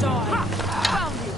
Die! Found you!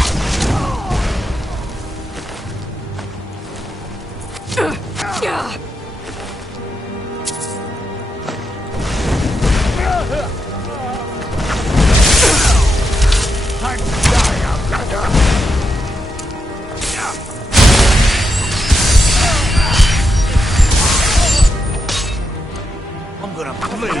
I'm gonna plague you.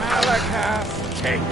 Malakath, take.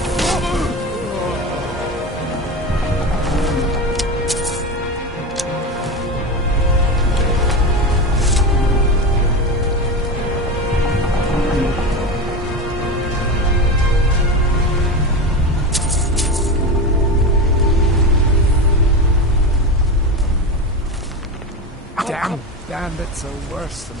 Damn bandits are worse than a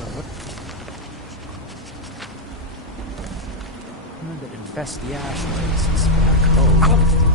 that infest the ash wastes back home.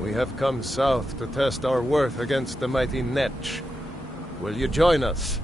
We have come south to test our worth against the mighty Netch. Will you join us?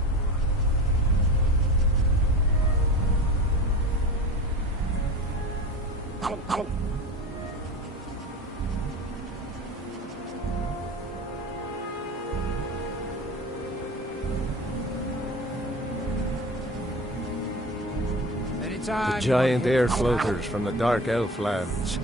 The giant air floaters from the dark elf lands.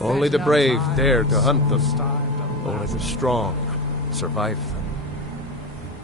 Only the brave dare to hunt them. Only the strong survive them.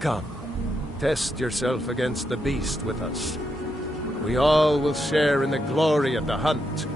Come, test yourself against the beast with us. We all will share in the glory of the hunt.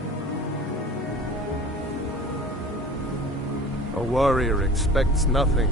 A warrior expects nothing,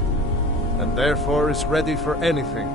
and therefore is ready for anything.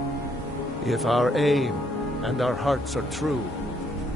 If our aim and our hearts are true,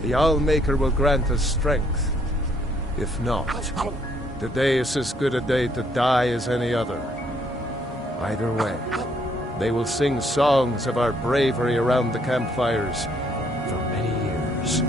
the Allmaker will grant us strength. If not, today is as good a day to die as any other. Either way, they will sing songs of our bravery around the campfires for many years.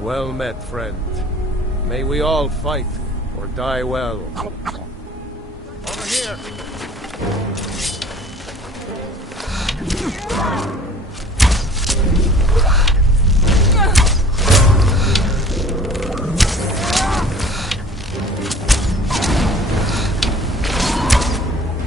Well met, friend. May we all fight or die well. Over here!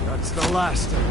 That's the last of it.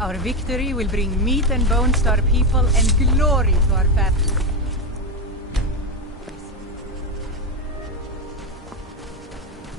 Our victory will bring meat and bones to our people and glory to our family.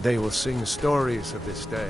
They will sing stories of this day.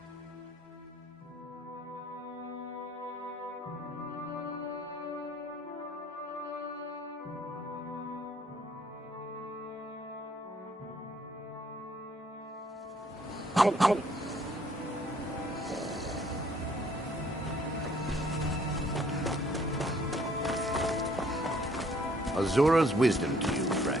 Azura's wisdom to you, friend.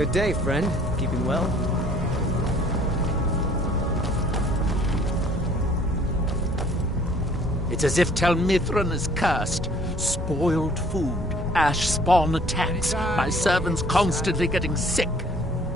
Good day, friend. Keeping well? It's as if Tel Mithrin is cursed. Spoiled food, ash spawn attacks, my servants constantly getting sick.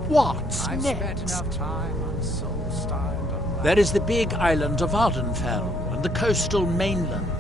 What's I've next? spent enough time on soul-starved. There is the big island of Ardenfell and the coastal mainland.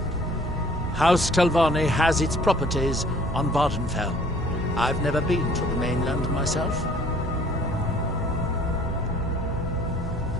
House Telvanni has its properties on Vardenfell. I've never been to the mainland myself.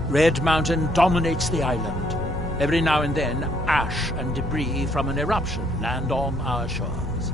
Red Mountain dominates the island. Every now and then, ash and debris from an eruption land on our shores.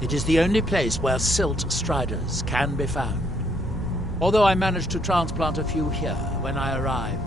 It is the only place where silt striders can be found, although I managed to transplant a few here when I arrived.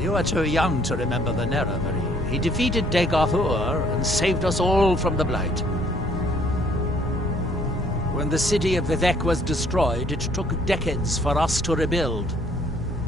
You are too young to remember the Nerevari. He defeated Degathur and saved us all from the Blight. When the city of Vivek was destroyed, it took decades for us to rebuild.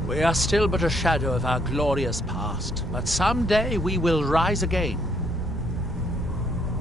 We are still but a shadow of our glorious past, but someday we will rise again.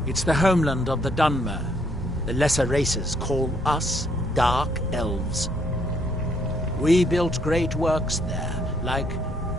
It's the homeland of the Dunmer. The lesser races call us Dark Elves. We built great works there, like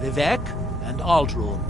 Vivek and Aldruin.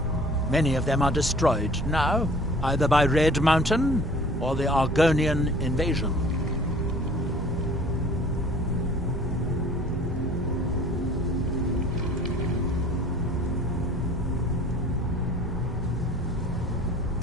Many of them are destroyed now, either by Red Mountain or the Argonian invasion.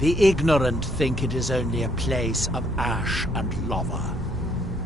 The ignorant think it is only a place of ash and lava.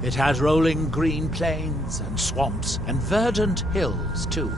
It has rolling green plains and swamps and verdant hills, too.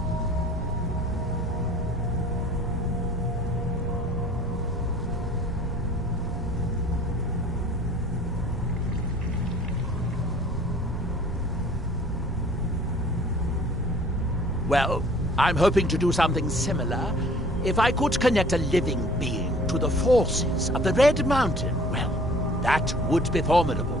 Well, I'm hoping to do something similar. If I could connect a living being to the forces of the Red Mountain, well, that would be formidable.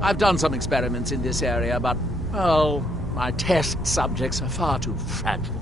I've done some experiments in this area, but, well, my test subjects are far too fragile.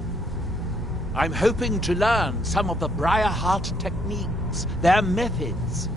I'm hoping to learn some of the Briarheart techniques, their methods.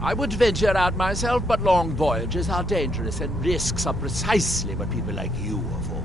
I would venture out myself, but long voyages are dangerous, and risks are precisely what people like you are for.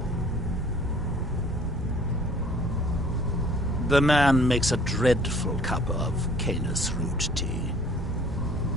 The man makes a dreadful cup of Canis root tea.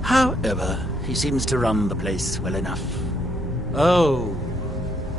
However, he seems to run the place well enough. Oh,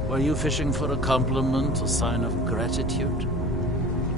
were you fishing for a compliment, a sign of gratitude?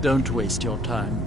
Don't waste your time.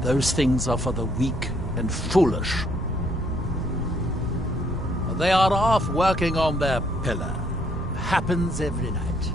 Those things are for the weak and foolish. They are off working on their pillar. Happens every night.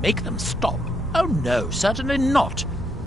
Make them stop. Oh no, certainly not.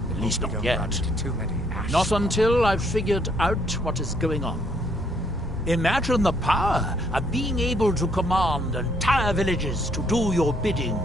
At least not yet. Too many ash. Not until I've figured out what is going on. Imagine the power of being able to command entire villages to do your bidding.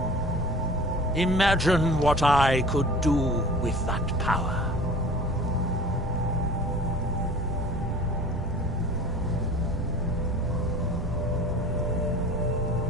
Imagine what I could do with that power.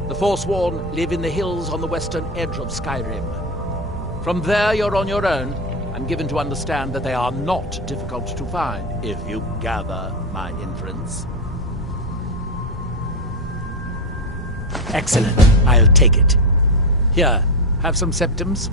The Forsworn live in the hills on the western edge of Skyrim. From there, you're on your own. I'm given to understand that they are not difficult to find, if you gather my inference. Excellent. I'll take it. Here, have some septums.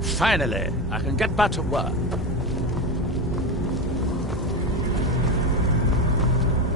Finally, I can get back to work.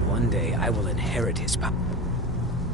One day I will inherit his power.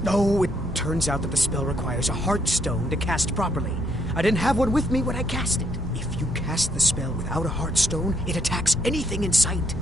No, it turns out that the spell requires a heart stone to cast properly. I didn't have one with me when I cast it. If you cast the spell without a heart stone, it attacks anything in sight.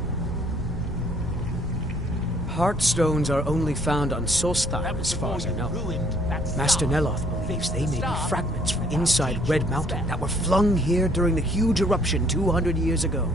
Heart stones are only found on Solstheim, as far as I know. Master Neloth believes they may be fragments from inside Red Mountain that were flung here during the huge eruption 200 years ago.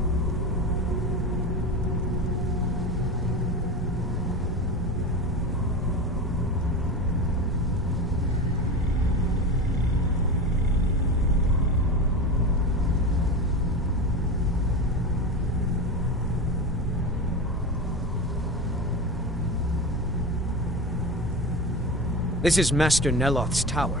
This is Master Neloth's tower.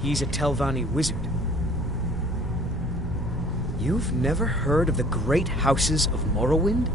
He's a Telvanni wizard. You've never heard of the great houses of Morrowind?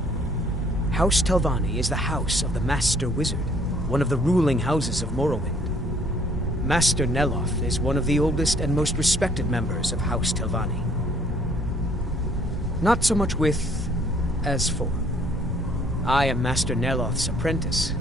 House Telvanni is the house of the Master Wizard, one of the ruling houses of Morrowind. Master Neloth is one of the oldest and most respected members of House Telvanni. Not so much with as for. I am Master Neloth's apprentice.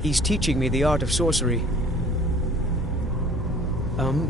He's teaching me the art of sorcery.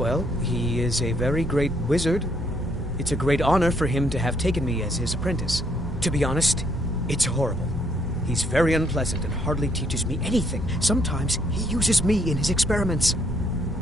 Well, he is a very great wizard. It's a great honor for him to have taken me as his apprentice. To be honest, it's horrible. He's very unpleasant and hardly teaches me anything. Sometimes he uses me in his experiments.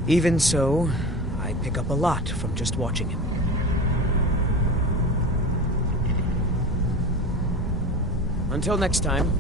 Even so, I pick up a lot from just watching him. Until next time.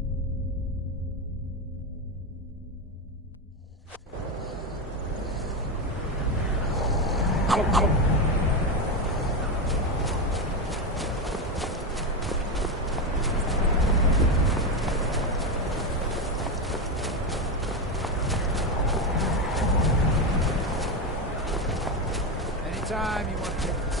Anytime you want to take this.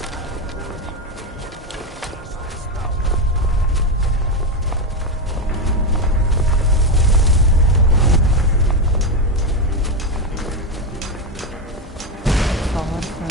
Far from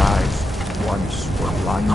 Eyes once were blind.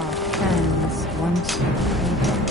our friends once were people.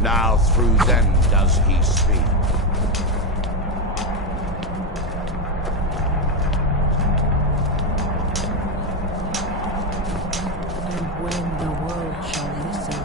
Now through them does he speak. And when the world shall listen,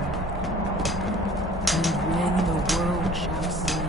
and when the world shall see,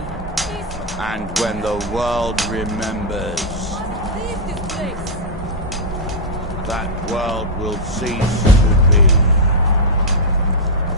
And when the world remembers, leave this place. that world will cease to be.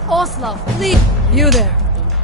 Oslav, please! You there!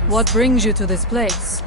What brings you to this place?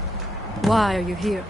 Why are you here?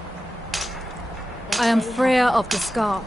I am Freya of the Scar.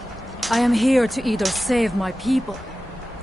I am here to either save my people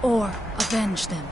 or avenge them.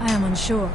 I am unsure.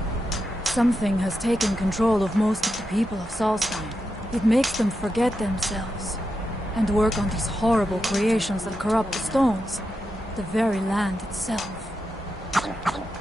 Something has taken control of most of the people of Solstheim. It makes them forget themselves and work on these horrible creations that corrupt the stones, the very land itself.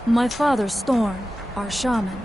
My father, Storn, our shaman,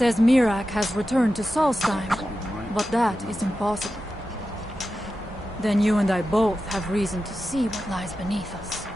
says Mirak has returned to Solstheim, but that is impossible. Then you and I both have reason to see what lies beneath us.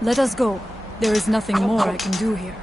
Let us go. There is nothing more I can do here.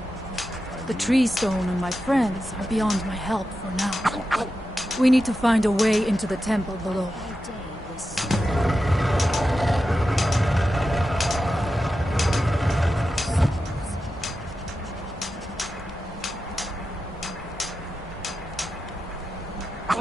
The tree stone and my friends are beyond my help for now. We need to find a way into the temple below.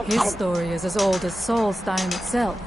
His story is as old as Solstheim itself.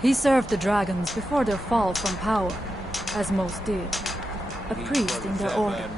He served the dragons before their fall from power, as most did. A priest in their order.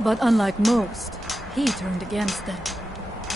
But unlike most, he turned against them.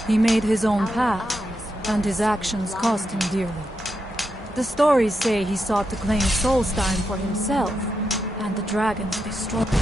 He made his own path, and his actions cost him dearly. The stories say he sought to claim Solstein for himself, and the dragons destroyed him.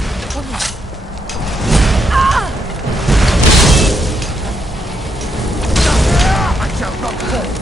I shall not fall.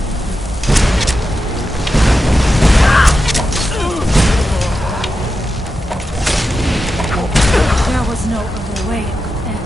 There was no other way it could end.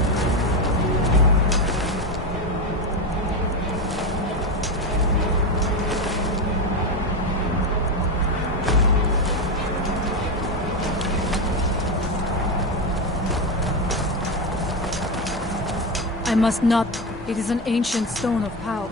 I must not. It is an ancient stone of power,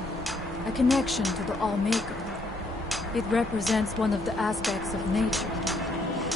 a connection to the All-Maker. It represents one of the aspects of nature,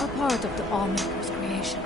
a part of the All-Maker's creation.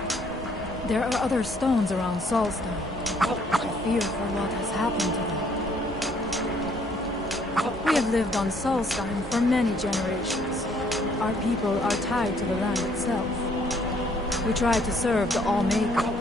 There are other stones around Solstein. I fear for what has happened to them. We have lived on Solstein for many generations. Our people are tied to the land itself. We try to serve the All-Maker,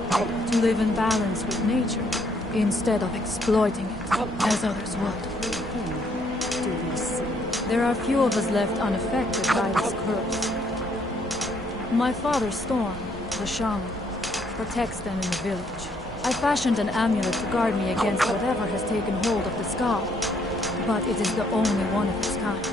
to live in balance with nature, instead of exploiting it, as others would. There are few of us left unaffected by this curse. My father's storm, the shaman, protects them in the village. I fashioned an amulet to guard me against whatever has taken hold of the skull, but it is the only one of its kind.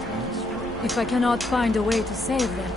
If I cannot find a way to save them,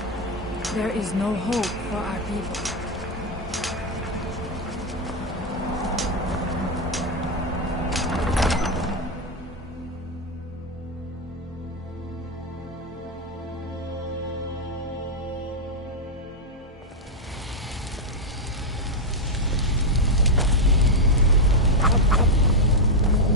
there is no hope for our people.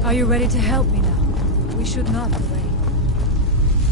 Are you ready to help me now? We should not delay.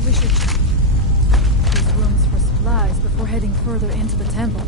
We should check these rooms for supplies before heading further into the temple.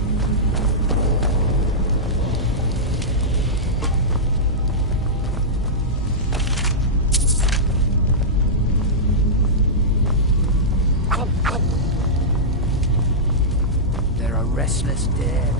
They're a restless dead.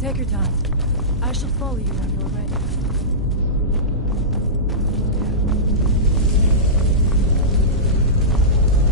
Take your time. I shall follow you when you're ready.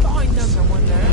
Find them. Someone there.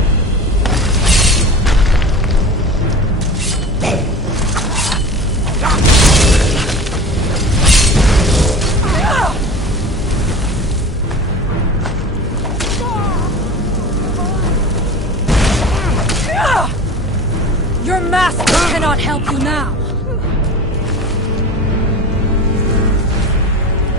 Your master cannot help you now.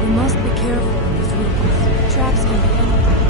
We must be careful in these rooms. Traps can be anything.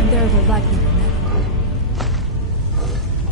And there will likely be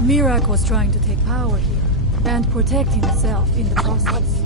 many. Mirak was trying to take power here, and protect himself in the process.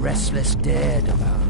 restless dead about.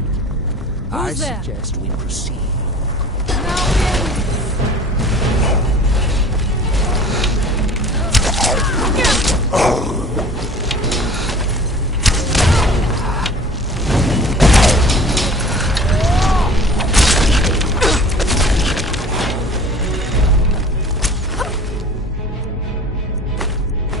I Who's there? suggest we proceed.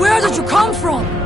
Where did you come from?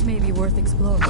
This may be worth exploring.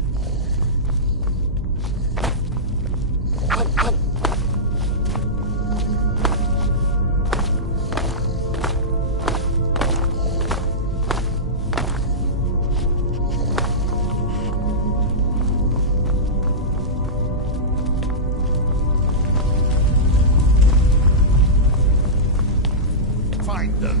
Find them.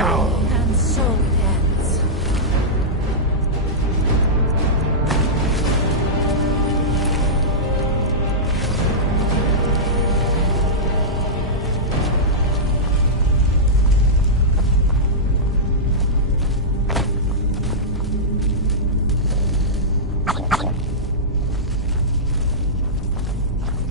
And so it ends.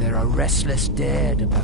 There are restless dead about.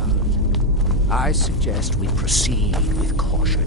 I suggest we proceed with caution.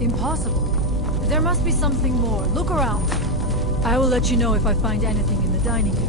Impossible. There must be something more. Look around. I will let you know if I find anything in the dining area.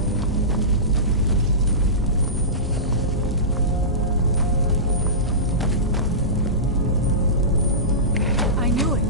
I knew it.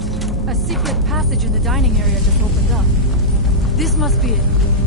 A secret passage in the dining area just opened up. This must be it.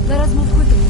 Let us move quickly.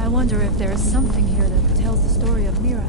I wonder if there is something here that tells the story of Mira.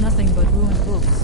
Nothing but ruined books.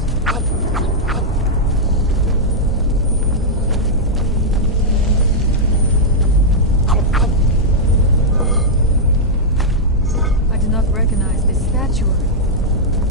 I do not recognize this statuary.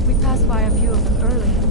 We passed by a few of them earlier,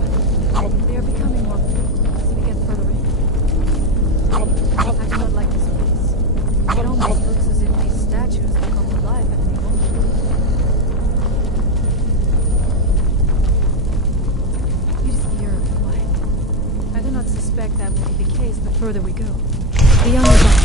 but they are becoming more frequent as we get further in. I do not like this place. It almost looks as if these statues will come to life at any moment. It is eerily quiet. I do not suspect that will be the case the further we go. Beyond the bus.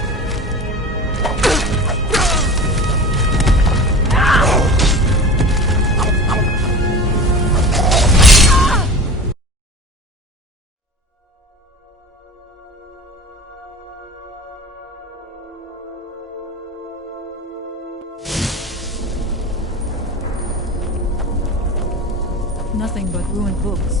Nothing but ruined books.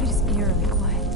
It is eerily quiet.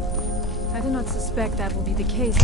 I do not suspect that will be the case.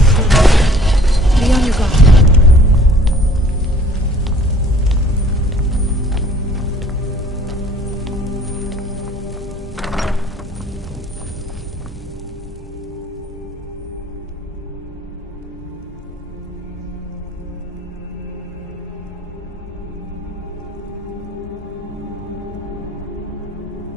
Be on your guard.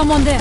someone there.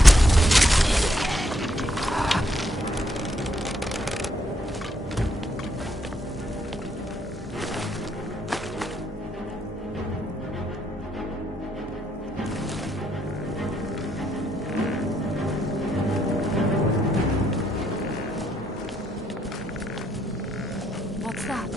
What's that?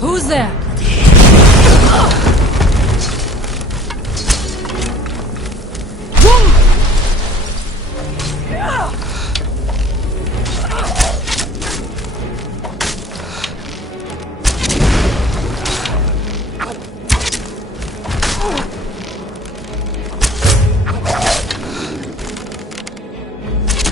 Who's there?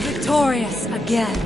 Victorious again.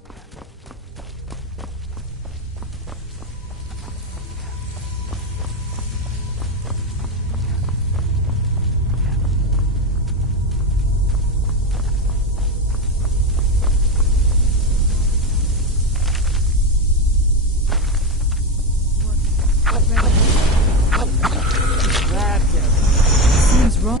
Seems wrong.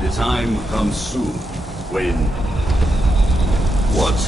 The time comes soon when... What?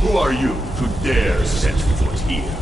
Who are you to dare set foot here?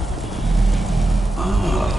Ah.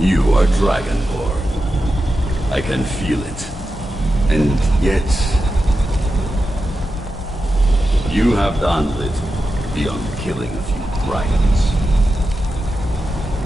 You are Dragonborn. I can feel it. And yet... you have done little beyond killing a few dragons.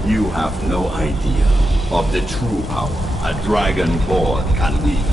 You have no idea of the true power a Dragonborn can wield.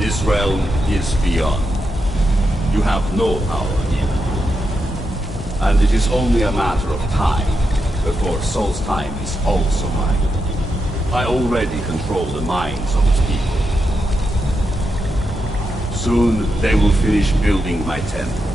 This realm is beyond. You have no power here. And it is only a matter of time before Solstheim is also mine. I already control the minds of its people. Soon they will finish building my temple,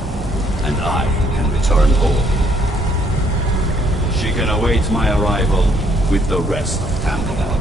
and I can return home. She can await my arrival with the rest of Tamriel.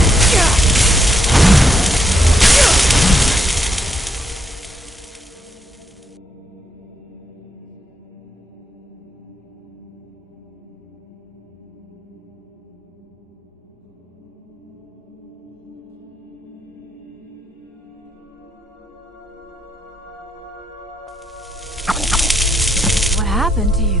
What happened to you?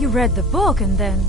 You read the book and then...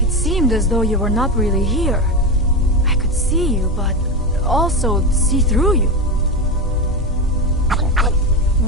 it seemed as though you were not really here. I could see you, but also see through you.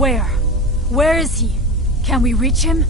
Where? Where is he? Can we reach him?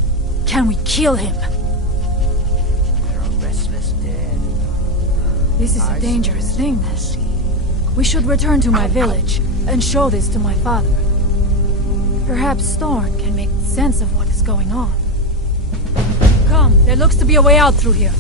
Can we kill him? They're a restless dead. This is a dangerous thing, then. We should return to my village and show this to my father. Perhaps Thorn can make sense of what is going on. Come, there looks to be a way out through here.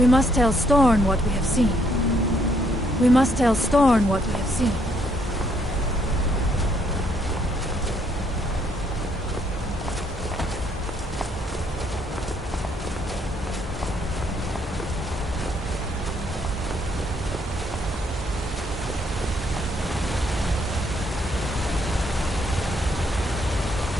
We must tell Storn what we have seen. We must tell Storn what we have seen.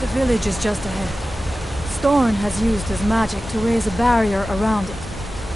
The village is just ahead. Storn has used his magic to raise a barrier around it,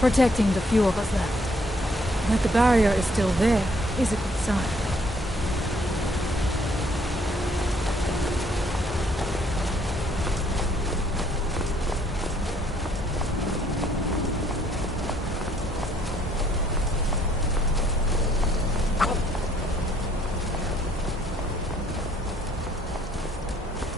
protecting the few of us left. That the barrier is still there is a good sign.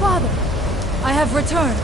Father, I have returned.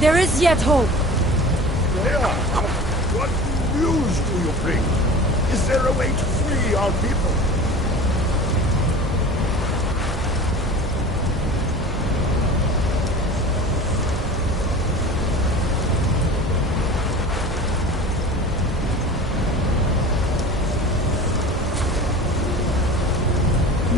There is yet hope. There! What news do you bring? Is there a way to free our people?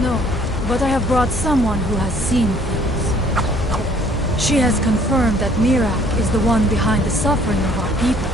No, but I have brought someone who has seen things. She has confirmed that Mirak is the one behind the suffering of our people.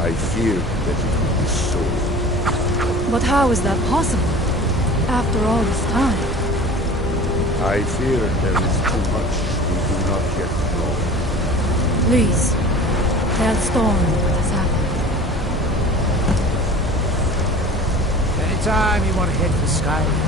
I feared that it would be so. But how is that possible? After all this time? I fear there is too much we do not yet know. Please, tell Storm what has happened. Anytime you want to head for Skyrim.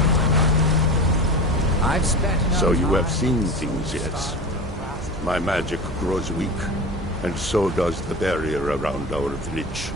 I've spent enough So you have time seen on things, Soulstone. yes. My magic grows weak, and so does the barrier around our village.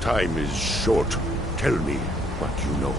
Time is short. Tell me what you know.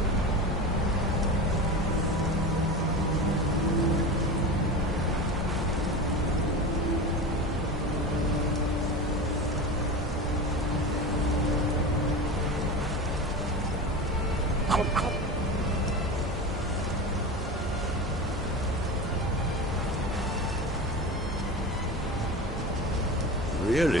Really?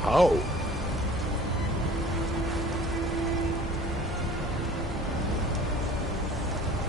How?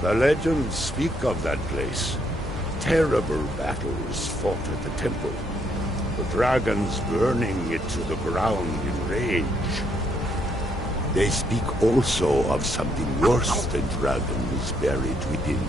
The legends speak of that place. Terrible battles fought at the temple. The dragons burning it to the ground in rage. They speak also of something worse than dragons buried within.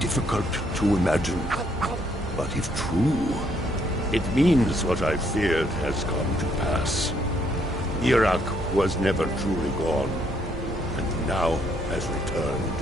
Difficult to imagine, but if true, it means what I feared has come to pass. Mirak was never truly gone, and now has returned.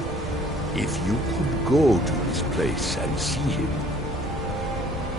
If you could go to this place and see him,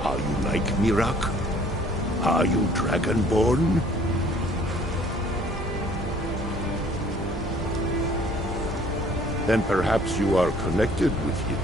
are you like Mirak? Are you Dragonborn? Then perhaps you are connected with him.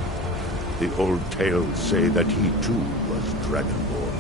The old tales say that he too was Dragonborn.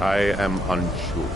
I am unsure.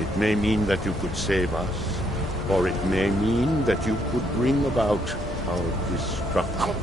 It may mean that you could save us, or it may mean that you could bring about our destruction.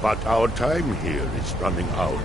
But our time here is running out.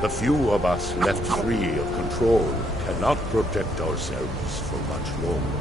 The few of us left free of control cannot protect ourselves for much longer.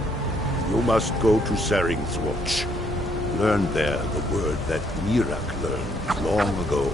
You must go to Saring's Watch. Learn there the word that Mirak learned long ago,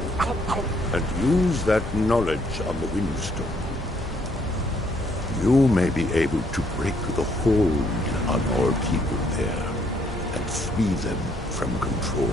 and use that knowledge on the Windstone. You may be able to break the hold on our people there, and free them from control.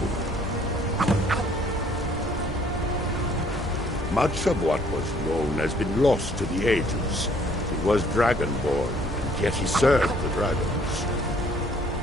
Much of what was known has been lost to the ages. He was Dragonborn, and yet he served the dragons.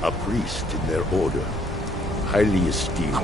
a priest in their order, highly esteemed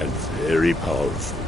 and very powerful.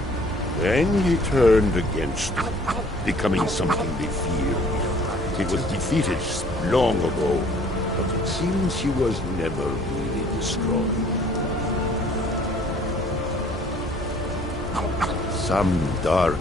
Then he turned against them, becoming something they feared. He was defeated long ago, but it seems he was never really destroyed. Some dark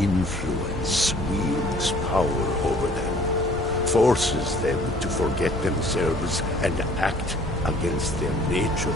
influence wields power over them, forces them to forget themselves and act against their nature.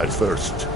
At first,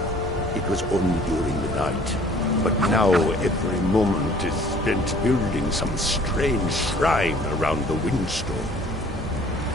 it was only during the night, but now every moment is spent building some strange shrine around the Windstone.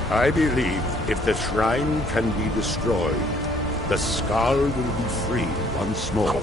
I believe if the shrine can be destroyed, the Skull will be free once more.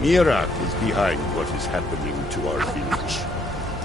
Mirak is behind what is happening to our village.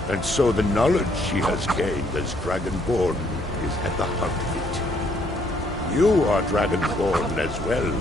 And so the knowledge she has gained as Dragonborn is at the heart of it. You are Dragonborn as well.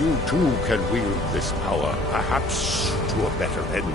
You too can wield this power, perhaps to a better end.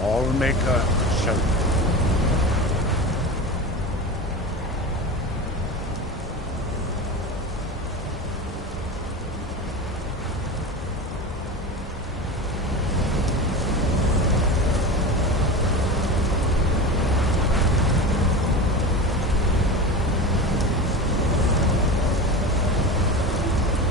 Allmaker shall...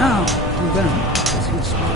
Now, we're gonna meet this useful.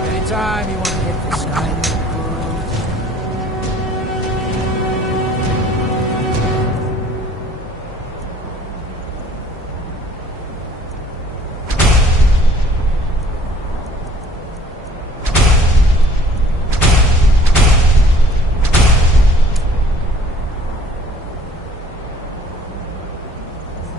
Anytime you want to hit the Skyrim.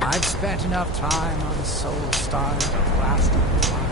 I've spent enough time on Soul Star to last a while.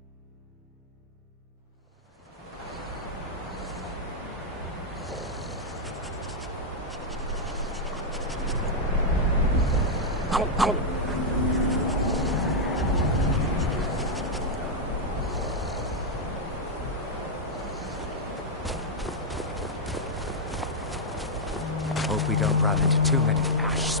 Hope we don't run into too many ash.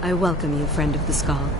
I welcome you, friend of the Skull.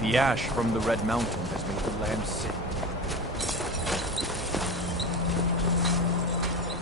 The ash from the Red Mountain has made the land sick.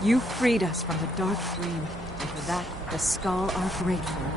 You freed us from the Dark Dream, and for that, the Skull are grateful.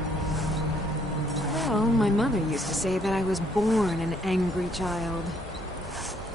Well, my mother used to say that I was born an angry child.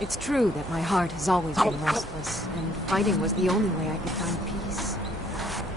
It's true that my heart has always been restless, and fighting was the only way I could find peace.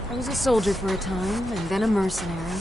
I was a soldier for a time, and then a mercenary,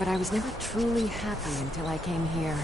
but I was never truly happy until I came here.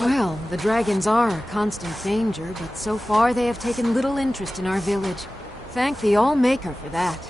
Well, the dragons are a constant danger, but so far they have taken little interest in our village. Thank the All-Maker for that.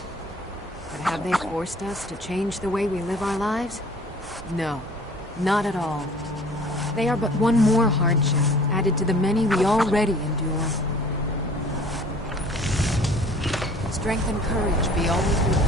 But have they forced us to change the way we live our lives? No, not at all. They are but one more hardship, added to the many we already endure. Strength and courage be always with you.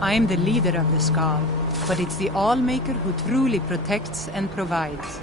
I am the leader of the Skull, but it's the All-Maker who truly protects and provides.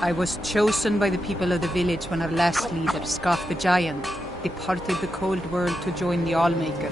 I was chosen by the people of the village when our last leader, Scoff the Giant, departed the cold world to join the All-Maker.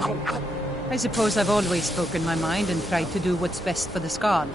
I suppose I've always spoken my mind and tried to do what's best for the Skull.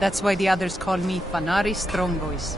That's why the others call me Fanari Strongvoice.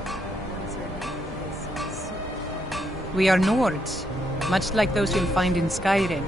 We are Nords, much like those you'll find in Skyrim.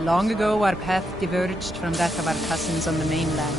Long ago, our path diverged from that of our cousins on the mainland.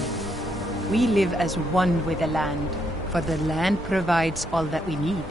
We live as one with the land, for the land provides all that we need.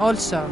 Also,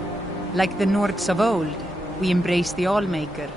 like the Nords of old, we embrace the All-Maker.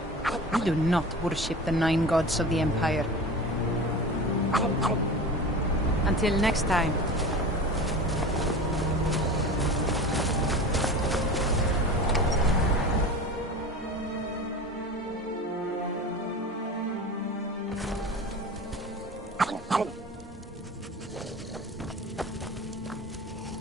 We do not worship the 9 gods of the Empire. Until next time.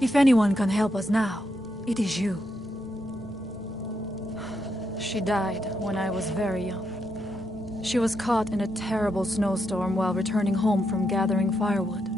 If anyone can help us now, it is you. She died when I was very young. She was caught in a terrible snowstorm while returning home from gathering firewood.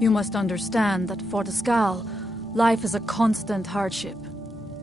You must understand that for the Skull, life is a constant hardship.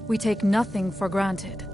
We take nothing for granted.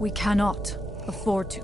We cannot afford to.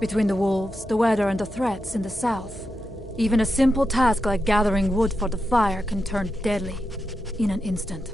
Between the wolves, the weather, and the threats in the south, even a simple task like gathering wood for the fire can turn deadly in an instant.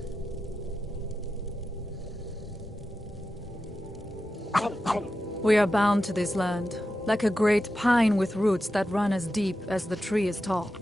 We are bound to this land, like a great pine with roots that run as deep as the tree is tall.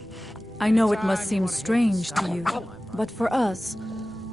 I know it must seem strange to you, but for us,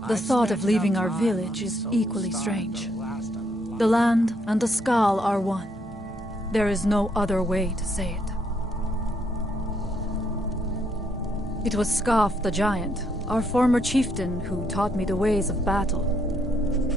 the thought of leaving our village is equally strange. The land and the Skal are one. There is no other way to say it. It was Skaf the Giant, our former chieftain, who taught me the ways of battle.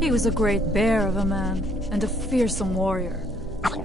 He was a great bear of a man, and a fearsome warrior.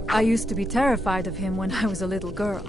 I used to be terrified of him when I was a little girl.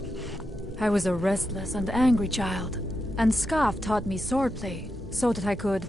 I was a restless and angry child, and Skaf taught me swordplay, so that I could,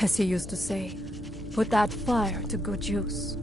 as he used to say, put that fire to good use.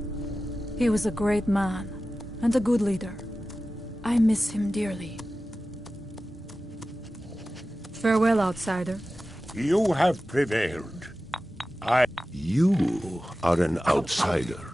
He was a great man, and a good leader. I miss him dearly. Farewell, outsider. You have prevailed. You are an outsider,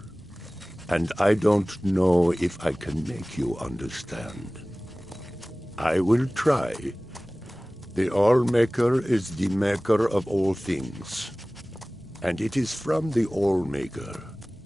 and I don't know if I can make you understand. I will try. The All-Maker is the maker of all things, and it is from the All-Maker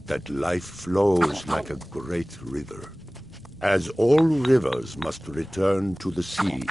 that life flows like a great river. As all rivers must return to the sea,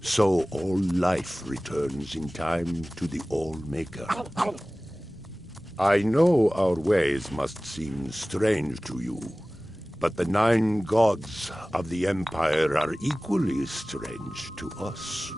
so all life returns in time to the All-Maker. I know our ways must seem strange to you, but the 9 gods of the Empire are equally strange to us.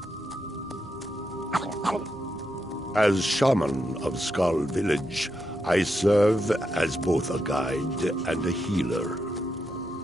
As shaman of Skal Village, I serve as both a guide and a healer,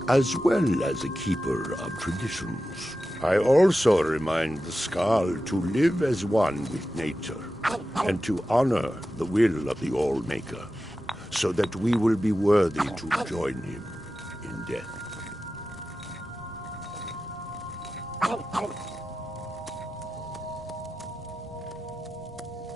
as well as a keeper of traditions. I also remind the Skal to live as one with nature, and to honor the will of the All-Maker, so that we will be worthy to join him in death.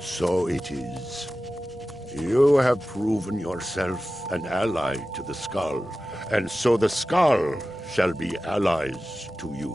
So it is. You have proven yourself an ally to the Skal, and so the Skal shall be allies to you.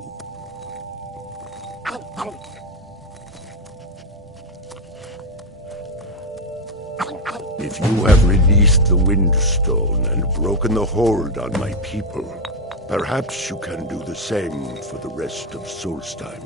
If you have released the Windstone and broken the hold on my people, perhaps you can do the same for the rest of Solstheim.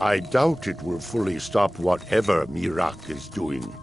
I doubt it will fully stop whatever Miraak is doing,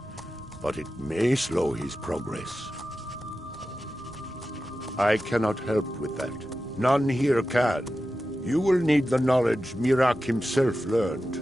but it may slow his progress. I cannot help with that. None here can. You will need the knowledge Miraak himself learned.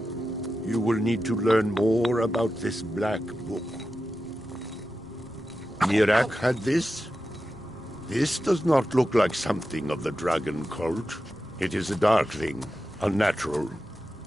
You will need to learn more about this Black Book. Miraak had this? This does not look like something of the dragon cult. It is a dark thing, unnatural.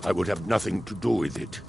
I would have nothing to do with it.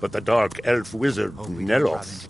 But the dark elf wizard, Neloth,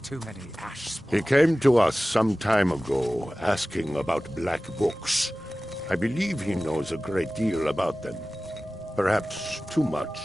he came to us some time ago, asking about black books. I believe he knows a great deal about them. Perhaps too much.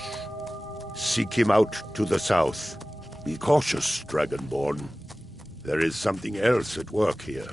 Seek him out to the south. Be cautious, Dragonborn. There is something else at work here.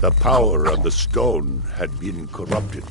The power of the stone had been corrupted.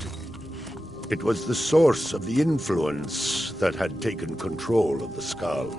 It was the source of the influence that had taken control of the Skal.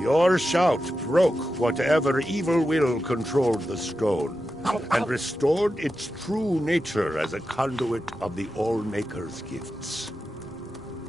Your shout broke whatever evil will controlled the stone, and restored its true nature as a conduit of the All-Maker's gifts.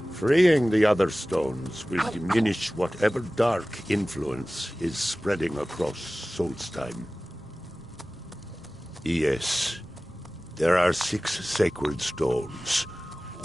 Freeing the other stones will diminish whatever dark influence is spreading across Solstheim. Yes, there are 6 sacred stones.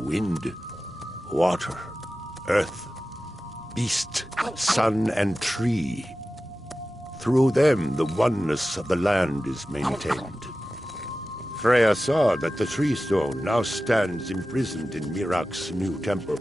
Wind, water, earth, beast, sun, and tree. Through them, the oneness of the land is maintained. Freya saw that the tree stone now stands imprisoned in Miraak's new temple.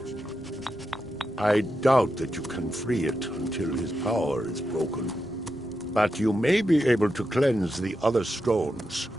I doubt that you can free it until his power is broken. But you may be able to cleanse the other stones.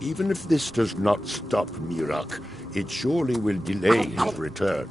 Even if this does not stop Miraak, it surely will delay his return.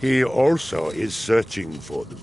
He also is searching for them.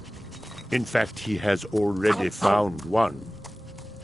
In fact, he has already found one.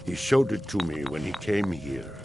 He showed it to me when he came here.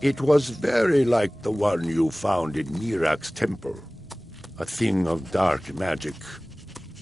It was very like the one you found in Miraak's temple. A thing of dark magic,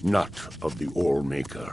not of the All-Maker.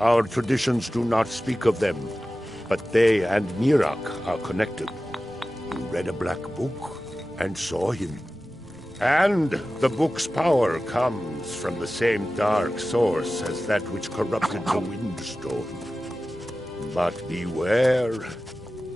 Our traditions do not speak of them, but they and Mirak are connected. You read a black book and saw him. And the book's power comes from the same dark source as that which corrupted the Windstone. But beware,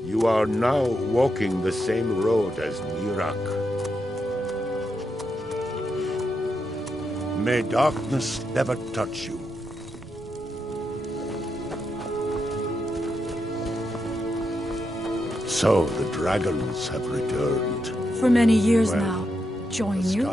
you are now walking the same road as Mirak. May darkness never touch you. So the dragons have returned. For many years now. Join you?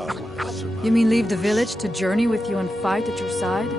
You mean leave the village to journey with you and fight at your side?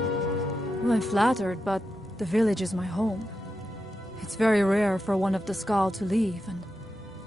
Well, I'm flattered, but the village is my home. It's very rare for one of the Skal to leave, and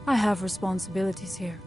I have responsibilities here.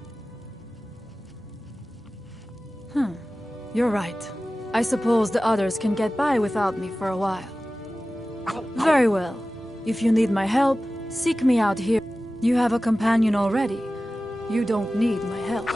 You're right. I suppose the others can get by without me for a while. Very well. If you need my help, seek me out here. You have a companion already. You don't need my help.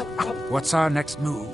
What's our next move?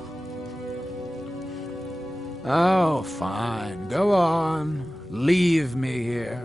Oh, fine. Go on. Leave me here.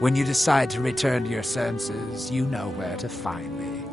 When you decide to return to your senses, you know where to find me.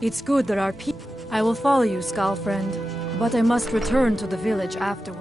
It's good there are people. I will follow you, Skal friend, but I must return to the village afterward.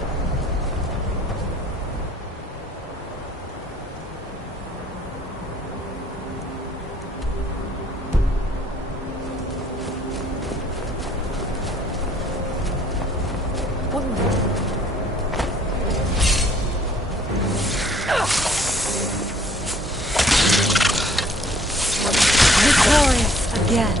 Victorious again.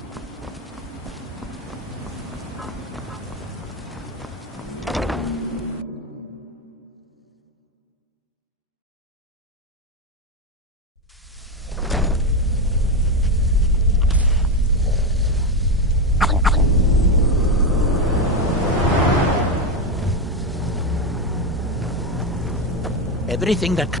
Everything that...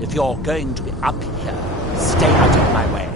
If you're going to be up here, stay out of my way.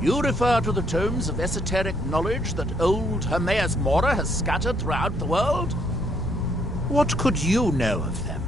You refer to the tomes of esoteric knowledge that old Hermaeus Mora has scattered throughout the world? What could you know of them?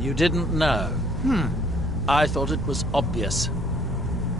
You didn't know? I thought it was obvious.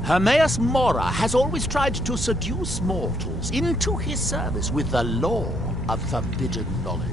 Hermaeus Mora has always tried to seduce mortals into his service with the lore of forbidden knowledge.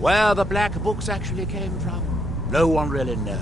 Where the black books actually came from, no one really knows.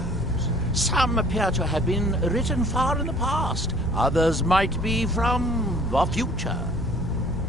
Some appear to have been written far in the past. Others might be from the future.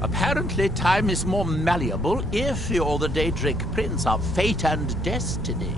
Apparently, time is more malleable if you're the Daedric Prince of Fate and Destiny.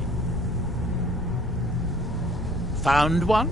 Found one?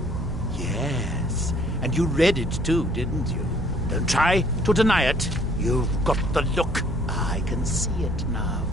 Yes. And you read it too, didn't you? Don't try to deny it. You've got the look. I can see it now.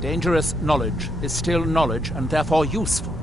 Dangerous knowledge is still knowledge and therefore useful.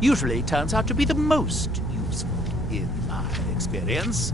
Usually turns out to be the most useful, in my experience.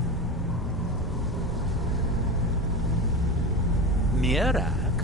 Mirak?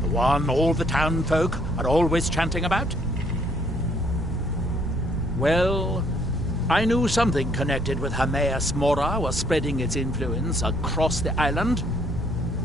The one all the town folk are always chanting about? Well, I knew something connected with Hermaeus Mora was spreading its influence across the island.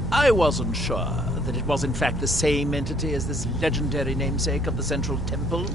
I wasn't sure that it was in fact the same entity as this legendary namesake of the Central Temple,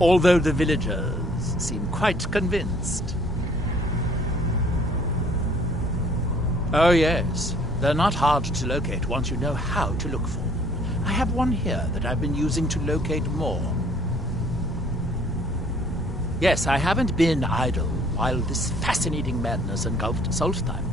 although the villagers seem quite convinced. Oh yes, they're not hard to locate once you know how to look for them. I have one here that I've been using to locate more. Yes, I haven't been idle while this fascinating madness engulfed Solstheim.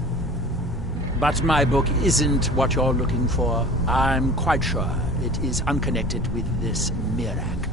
But my book isn't what you're looking for. I'm quite sure it is unconnected with this Mirak.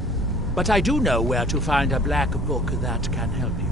But I do know where to find a black book that can help you.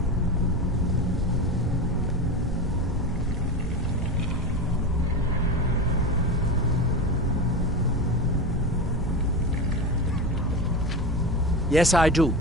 Yes, I do.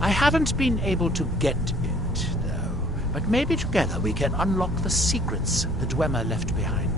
I haven't been able to get it, though. But maybe together we can unlock the secrets the Dwemer left behind.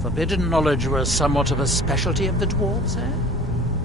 Forbidden knowledge was somewhat of a specialty of the dwarves, eh?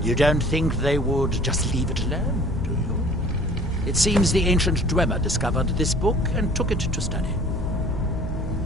You don't think they would just leave it alone, do you? It seems the ancient Dwemer discovered this book and took it to study.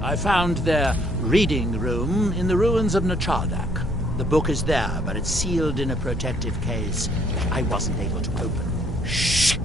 I found their reading room in the ruins of Nachardak. The book is there, but it's sealed in a protective case I wasn't able to open. Shh!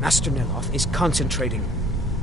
Master Neloth is concentrating.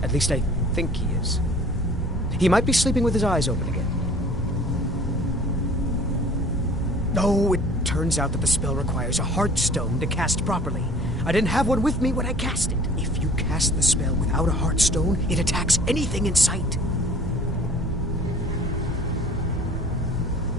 At least I think he is. He might be sleeping with his eyes open again. Oh, it turns out that the spell requires a heart stone to cast properly. I didn't have one with me when I cast it. If you cast the spell without a heart stone, it attacks anything in sight.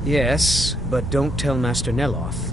Yes, but don't tell Master Neloth.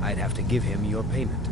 I'd have to give him your payment.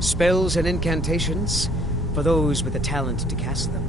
Spells and incantations, for those with the talent to cast them.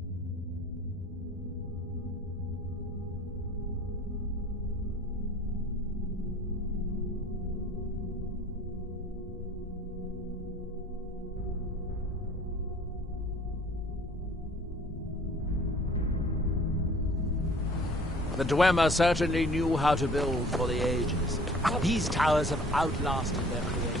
The Dwemer certainly knew how to build for the ages. These towers have outlasted their creators.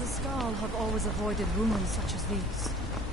The Skal have always avoided ruins such as these.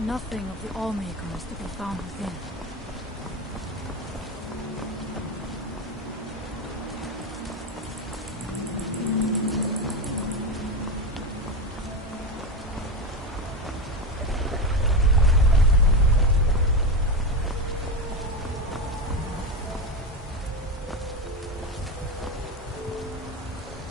Nothing of the Allmaker is to be found within.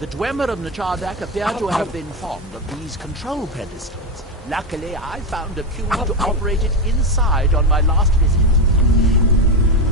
The Dwemer of Nachardak appear to have been fond of these control pedestals. Luckily, I found a cue to operate it inside on my last visit.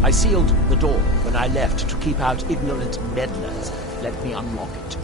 I sealed the door when I left to keep out ignorant meddlers. Let me unlock it.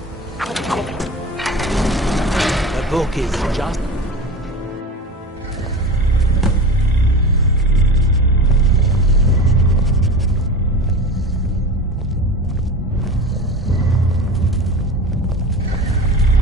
The book is just...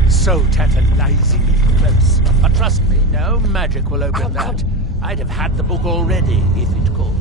so tantalizingly close. But trust me, no magic will open that. I'd have had the book already if it could.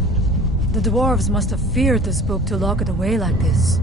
The dwarves must have feared this book to lock it away like this.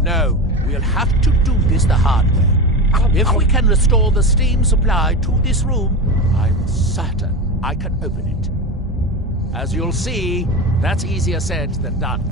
No, we'll have to do this the hard way. If we can restore the steam supply to this room, I'm certain I can open it. As you'll see, that's easier said than done.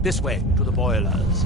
This way to the boilers.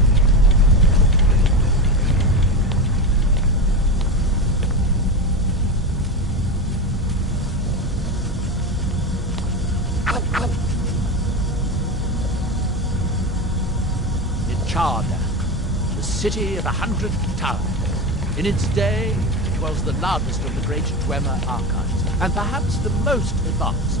city of 100 towers. In its day, it was the largest of the great Dwemer archives, and perhaps the most advanced.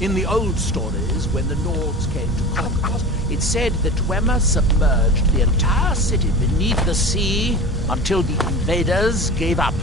In the old stories, when the Nords came to conquer it, it said that Dwemer submerged the entire city beneath the sea until the invaders gave up.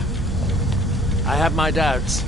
I have my doubts,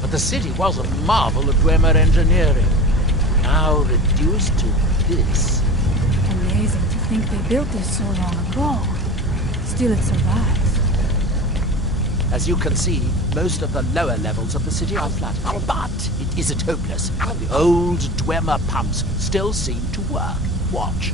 but the city was a marvel of Dwemer engineering. Now reduced to this. Amazing to think they built this so long ago. Still it survives. As you can see, most of the lower levels of the city are flat, but it isn't hopeless. The old Dwemer pumps still seem to work. Watch.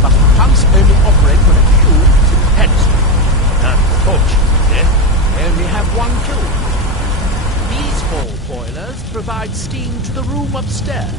But the pumps only operate when a cube is in the pedestal. Unfortunately, they only have one cube. These 4 boilers provide steam to the room upstairs.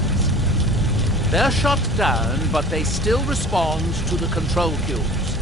They're shut down, but they still respond to the control cubes.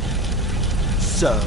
So,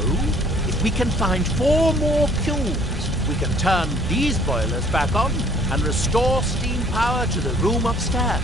if we can find 4 more cubes, we can turn these boilers back on and restore steam power to the room upstairs.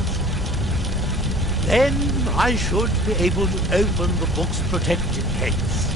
Then I should be able to open the book's protected case.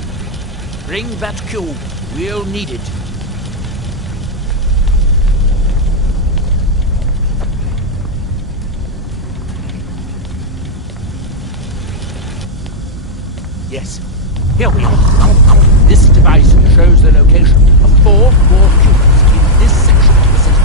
Bring that cube. We'll need it. Yes, here we are. This device shows the location of 4 more cubes in this section of the city.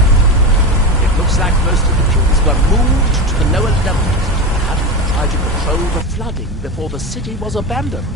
It looks like most of the cubes were moved to the lower levels, perhaps to try to control the flooding before the city was abandoned.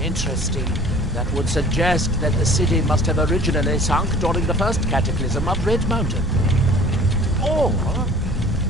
Interesting. That would suggest that the city must have originally sunk during the first cataclysm of Red Mountain. Or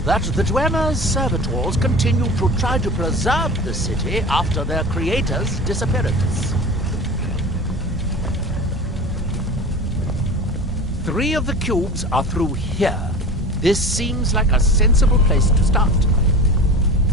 that the Dwemer's servitors continued to try to preserve the city after their creator's disappearance. 3 of the cubes are through here. This seems like a sensible place to start.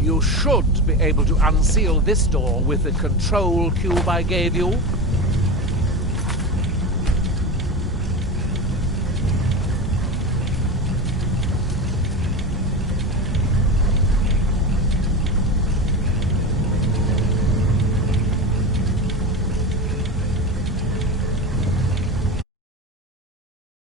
You should be able to unseal this door with the control cube I gave you.